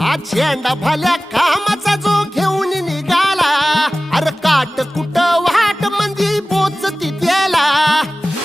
हा झेंडा भल्या कामाचा जो घेऊन निघाला, अरे काट कुट वाट मंदी पोचती त्याला,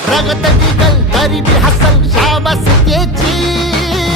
रगत निघल तरी बी हसल शाबास त्याची,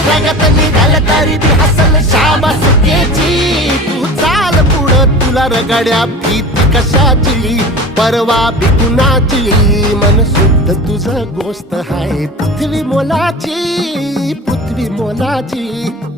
रगत निघल तरी बी हसल शाबास त्याची. तू चाल पुढं तुला रगड्या भीती कशाची, परवा बी कुणाची, मन शुद्ध तुझं गोष्ट हाय पृथ्वी मोलाची, पृथ्वी मोलाची,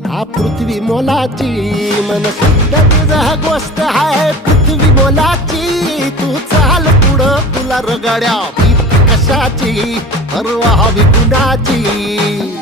हा पृथ्वी मोलाची, मन शुद्ध तुझं गोष्ट हाय पृथ्वी मोलाची. तू चाल पुढं तुला रगड्या भीती कशाची, परवा बी कुणाची.